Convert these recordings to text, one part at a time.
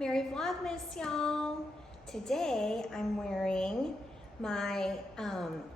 Merry Vlogmas, y'all! Today I'm wearing my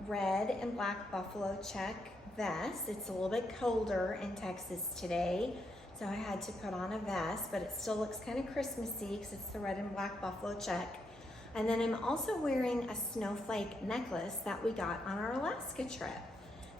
red and black buffalo check vest. It's a little bit colder in Texas today, so I had to put on a vest, but it still looks kind of Christmassy because it's the red and black buffalo check. And then I'm also wearing a snowflake necklace that we got on our Alaska trip.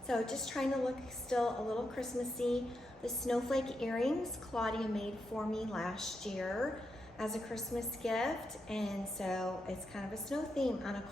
So just trying to look still a little Christmassy. The snowflake earrings Claudia made for me last year as a Christmas gift, and so it's kind of a snow theme on a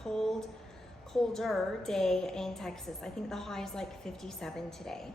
colder day in Texas. I think the high is like 57 today.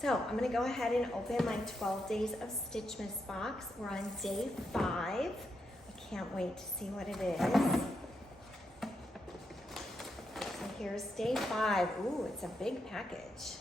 So I'm gonna go ahead and open my 12 days of Stitchmas box. We're on day 5. I can't wait to see what it is. So here's day 5. Ooh, it's a big package.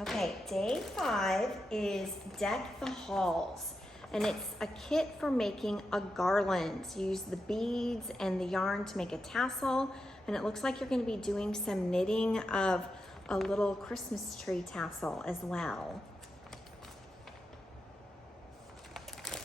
Okay, day 5 is Deck the Halls, and it's a kit for making a garland. Use the beads and the yarn to make a tassel, and it looks like you're going to be doing some knitting of a little Christmas tree tassel as well.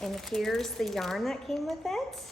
And here's the yarn that came with it,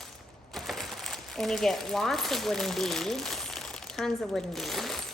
and you get lots of wooden beads, tons of wooden beads.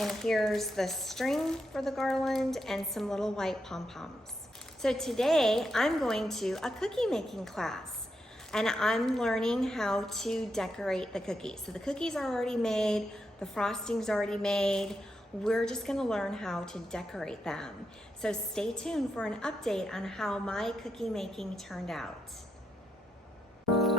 And here's the string for the garland and some little white pom-poms. So today I'm going to a cookie making class, and I'm learning how to decorate the cookies. So the cookies are already made, the frosting's already made. We're just gonna learn how to decorate them. So stay tuned for an update on how my cookie making turned out.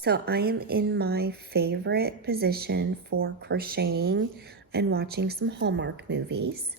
So I am in my favorite position for crocheting and watching some Hallmark movies.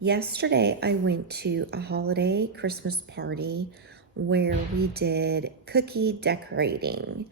Yesterday I went to a holiday Christmas party where we did cookie decorating,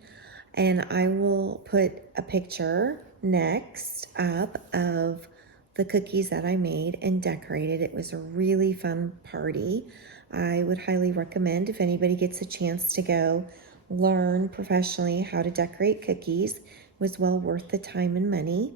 and I will put a picture next up of the cookies that I made and decorated. It was a really fun party. I would highly recommend, if anybody gets a chance to go learn professionally how to decorate cookies. It was well worth the time and money.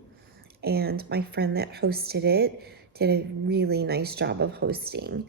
And my friend that hosted it did a really nice job of hosting.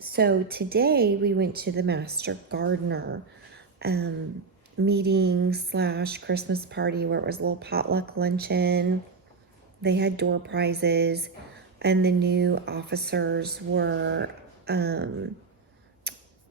So today we went to the Master Gardener meeting / Christmas party where it was a little potluck luncheon. They had door prizes, and the new officers were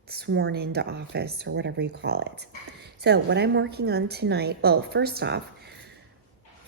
sworn into office, or whatever you call it. So what I'm working on tonight, well, first off,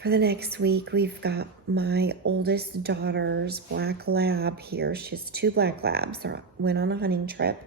for the next week, we've got my oldest daughter's black lab here. She has 2 black labs. They went on a hunting trip,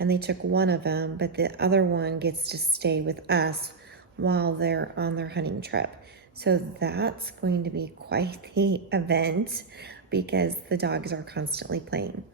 and they took one of them, but the other one gets to stay with us while they're on their hunting trip. So that's going to be quite the event because the dogs are constantly playing.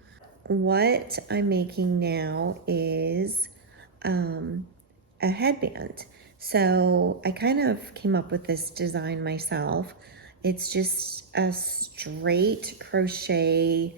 What I'm making now is a headband. So I kind of came up with this design myself. It's just a straight crochet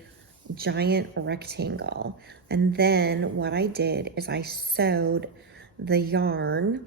giant rectangle. And then what I did is I sewed the yarn,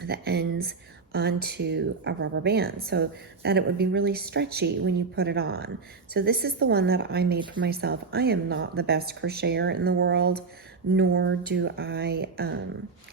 the ends, onto a rubber band so that it would be really stretchy when you put it on. So this is the one that I made for myself. I am not the best crocheter in the world, nor do I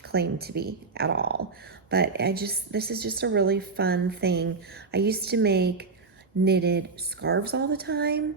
claim to be at all. But this is just a really fun thing. I used to make knitted scarves all the time,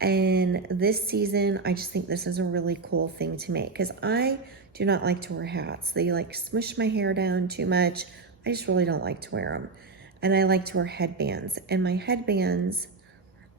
and this season I just think this is a really cool thing to make because I do not like to wear hats. They like smush my hair down too much. I just really don't like to wear them. And I like to wear headbands. And my headbands,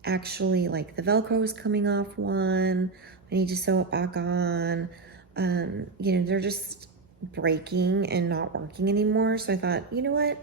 actually, like the Velcro is coming off one. I need to sew it back on. You know, they're just breaking and not working anymore. So I thought, you know what?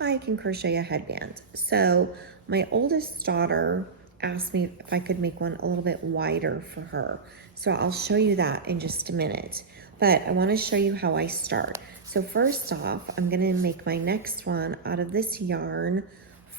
I can crochet a headband. So my oldest daughter asked me if I could make one a little bit wider for her. So I'll show you that in just a minute. But I want to show you how I start. So first off, I'm going to make my next one out of this yarn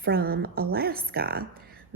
from Alaska.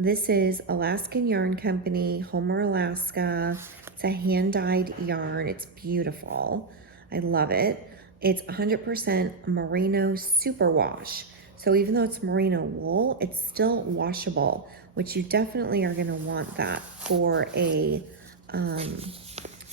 This is Alaskan Yarn Company, Homer, Alaska. It's a hand-dyed yarn. It's beautiful. I love it. It's 100% merino superwash. So even though it's merino wool, it's still washable, which you definitely are gonna want that for a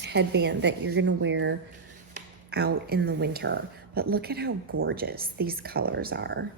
headband that you're gonna wear out in the winter. But look at how gorgeous these colors are.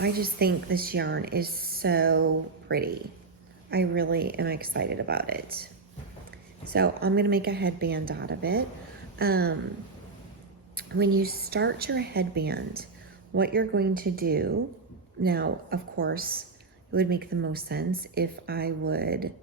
I just think this yarn is so pretty. I really am excited about it. So I'm gonna make a headband out of it. When you start your headband, what you're going to do, now of course, it would make the most sense if I would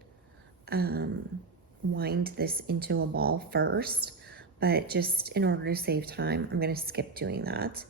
wind this into a ball first, but just in order to save time, I'm gonna skip doing that.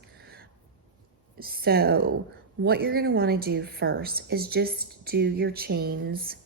So what you're gonna wanna do first is just do your chains,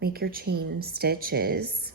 make your chain stitches,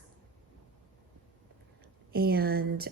and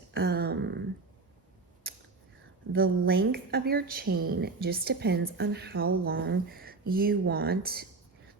the length of your chain just depends on how long you want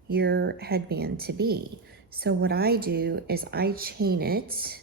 your headband to be. So what I do is I chain it,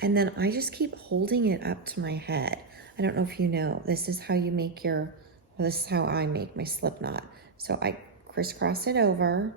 and then I just keep holding it up to my head. I don't know if you know, this is how you make your, well, this is how I make my slip knot. So I crisscross it over,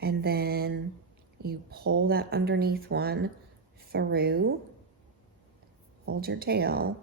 and then you pull that underneath one through, hold your tail,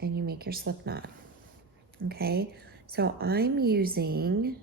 and you make your slip knot. Okay, so I'm using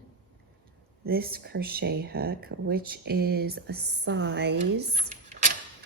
this crochet hook, which is a size,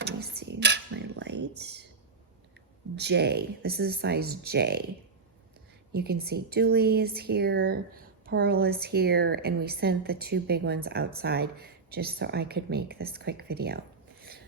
let me see my light, J. This is a size J. You can see Dooley is here, Pearl is here, and we sent the two big ones outside just so I could make this quick video.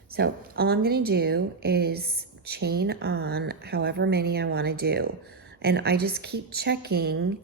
So all I'm gonna do is chain on however many I wanna do. And I just keep checking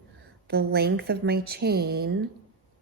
the length of my chain.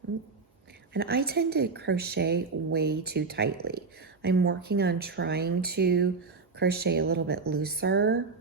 And I tend to crochet way too tightly. I'm working on trying to crochet a little bit looser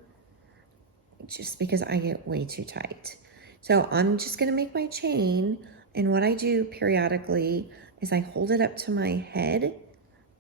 just because I get way too tight. So I'm just gonna make my chain, and what I do periodically is I hold it up to my head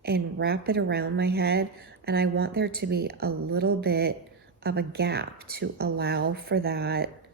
and wrap it around my head, and I want there to be a little bit of a gap to allow for that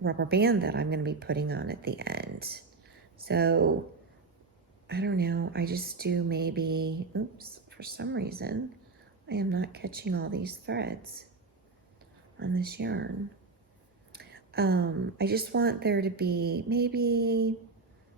rubber band that I'm going to be putting on at the end. So I don't know, I just do maybe, oops, for some reason I am not catching all these threads on this yarn. I just want there to be maybe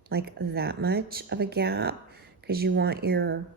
like that much of a gap, because you want your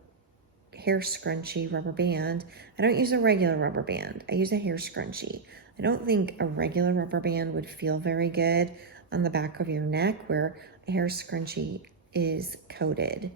hair scrunchie rubber band. I don't use a regular rubber band. I use a hair scrunchie. I don't think a regular rubber band would feel very good on the back of your neck where a hair scrunchie is coated.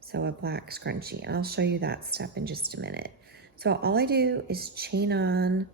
So a black scrunchie. And I'll show you that step in just a minute. So all I do is chain on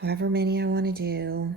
however many I want to do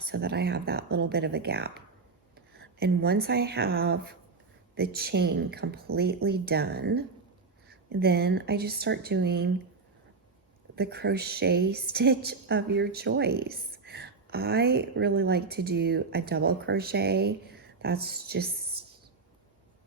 so that I have that little bit of a gap. And once I have the chain completely done, then I just start doing the crochet stitch of your choice. I really like to do a double crochet. That's just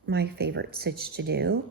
my favorite stitch to do.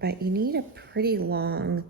But you need a pretty long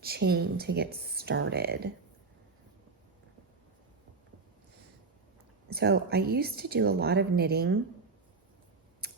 chain to get started. So I used to do a lot of knitting,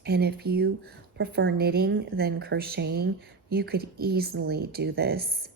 and if you prefer knitting than crocheting, you could easily do this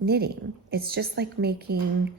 knitting. It's just like making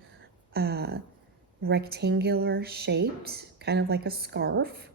a rectangular shaped, kind of like a scarf,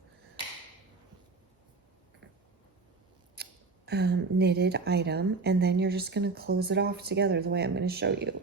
knitted item, and then you're just going to close it off together the way I'm going to show you.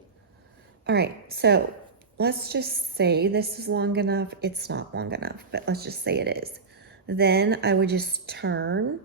All right, so let's just say this is long enough. It's not long enough, but let's just say it is. Then I would just turn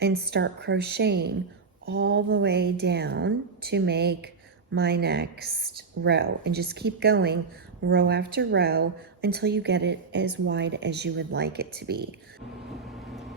and start crocheting all the way down to make my next row, and just keep going row after row until you get it as wide as you would like it to be.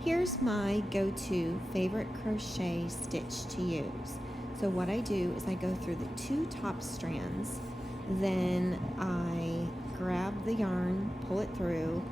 Here's my go-to favorite crochet stitch to use. So what I do is I go through the two top strands then I grab the yarn, pull it through,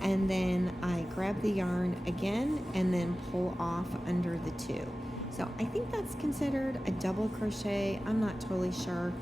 and then I grab the yarn again and then pull off under the two. So I think that's considered a double crochet. I'm not totally sure,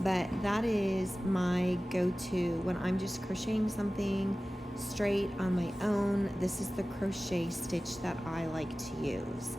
but that is my go-to when I'm just crocheting something straight on my own. This is the crochet stitch that I like to use.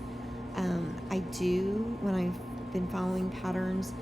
I do, when I've been following patterns,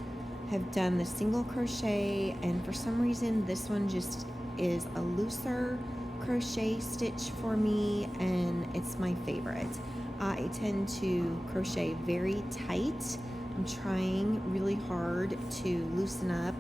have done the single crochet, and for some reason this one just is a looser crochet stitch for me, and it's my favorite. I tend to crochet very tight. I'm trying really hard to loosen up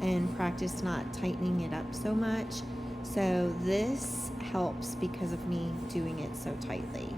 and practice not tightening it up so much. So this helps because of me doing it so tightly.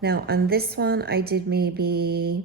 Now on this one, I did maybe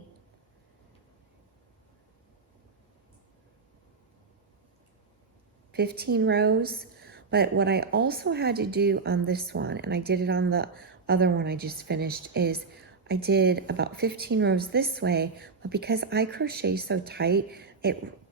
15 rows, but what I also had to do on this one, and I did it on the other one I just finished, is I did about 15 rows this way, but because I crochet so tight,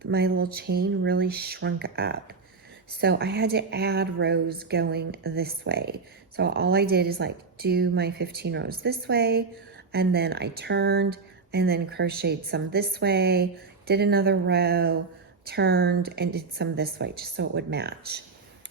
my little chain really shrunk up. So I had to add rows going this way. So all I did is like do my 15 rows this way, and then I turned and then crocheted some this way, did another row, turned and did some this way just so it would match.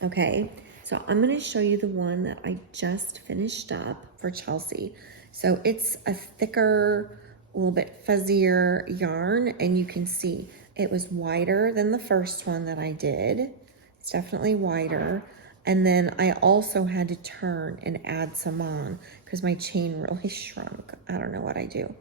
Okay, so I'm going to show you the one that I just finished up for Chelsea. So it's a thicker, a little bit fuzzier yarn, and you can see it was wider than the first one that I did. It's definitely wider. And then I also had to turn and add some on because my chain really shrunk. I don't know what I do.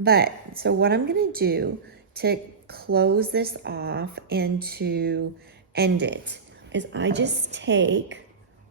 But so what I'm going to do to close this off and to end it is I just take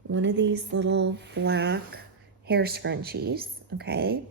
one of these little black hair scrunchies, okay?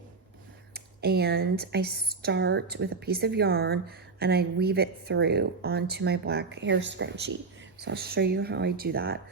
And I start with a piece of yarn and I weave it through onto my black hair scrunchie. So I'll show you how I do that.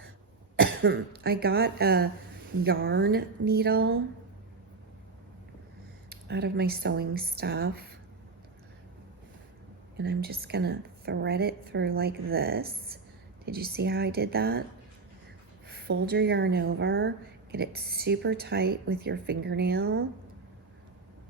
I got a yarn needle out of my sewing stuff, and I'm just gonna thread it through like this. Did you see how I did that? Fold your yarn over, get it super tight with your fingernail,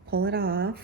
pull it off,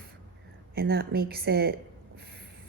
and that makes it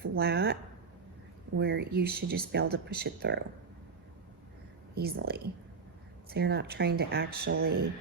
flat where you should just be able to push it through easily. So you're not trying to actually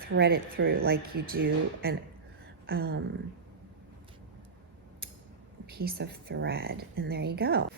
thread it through like you do an piece of thread. And there you go.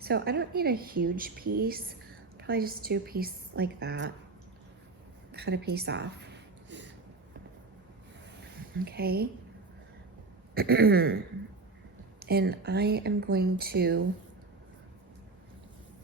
So I don't need a huge piece. Probably just do a piece like that. Cut a piece off. Okay. And I am going to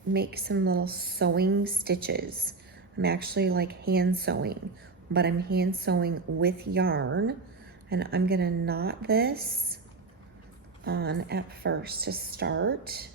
make some little sewing stitches. I'm actually like hand sewing, but I'm hand sewing with yarn, and I'm gonna knot this on at first to start.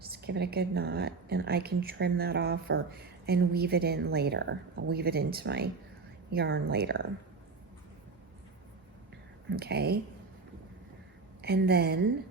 Just give it a good knot, and I can trim that off and weave it in later. I'll weave it into my yarn later. Okay, and then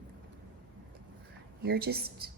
you're just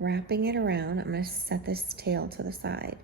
wrapping it around. I'm going to set this tail to the side.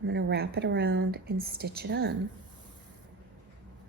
I'm going to wrap it around and stitch it on.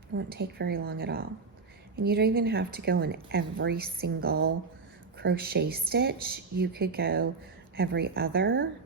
It won't take very long at all. And you don't even have to go in every single crochet stitch. You could go every other.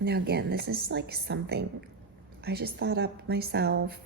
Now again, this is like something I just thought up myself.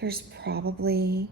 There's probably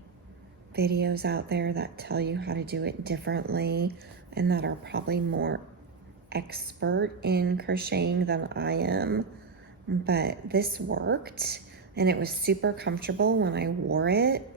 videos out there that tell you how to do it differently and that are probably more expert in crocheting than I am, but this worked and it was super comfortable when I wore it.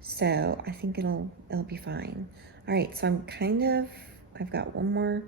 So I think it'll be fine. All right, so I've got one more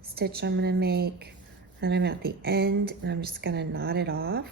stitch I'm gonna make, and I'm at the end, and I'm just gonna knot it off.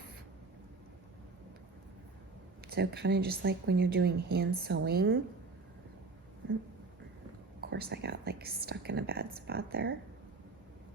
So kind of just like when you're doing hand sewing. Of course, I got like stuck in a bad spot there.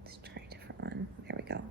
Let's try a different one. There we go.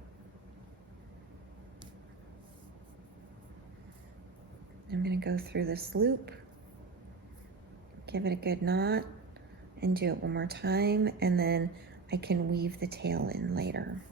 I'm gonna go through this loop, give it a good knot, and do it one more time, and then I can weave the tail in later.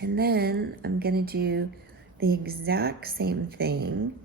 And then I'm gonna do the exact same thing,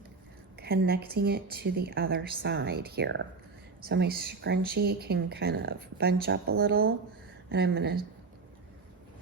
connecting it to the other side here. So my scrunchie can kind of bunch up a little, and I'm gonna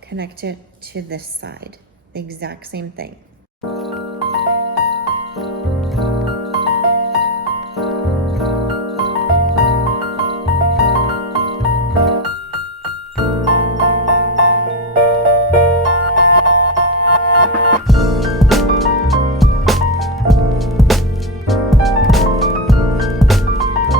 connect it to this side, the exact same thing.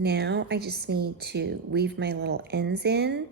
Now I just need to weave my little ends in,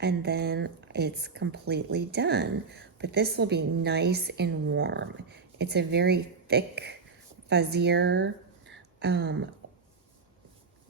and then it's completely done. But this will be nice and warm. It's a very thick, fuzzier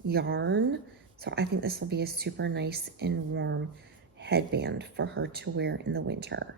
yarn. So I think this will be a super nice and warm headband for her to wear in the winter.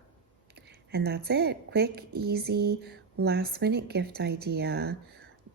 And that's it. Quick, easy, last minute gift idea,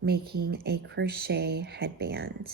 making a crochet headband.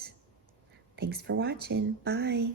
Thanks for watching. Bye.